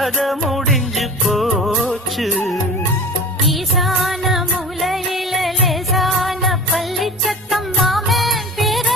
கதை முடிஞ்சு போச்சு. ஈசான மூலையில லேசான பள்ளி சத்தம் மாமன் பேர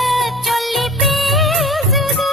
சொல்லி பேசுது.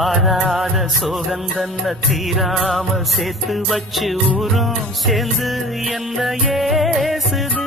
ஆறாத சோகந்தன்ன தீராம சேர்த்து வச்சு ஊரும் சேர்ந்து என்ன ஏசுது.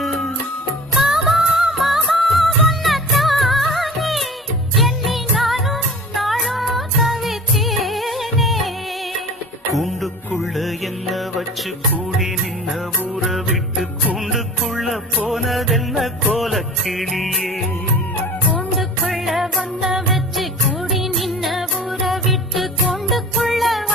கூண்டுக்குள்ள என்ன வச்சு கூடி நின்ன ஊற விட்டு கூண்டுக்குள்ள போனதென்ன கோலக்கிளியே.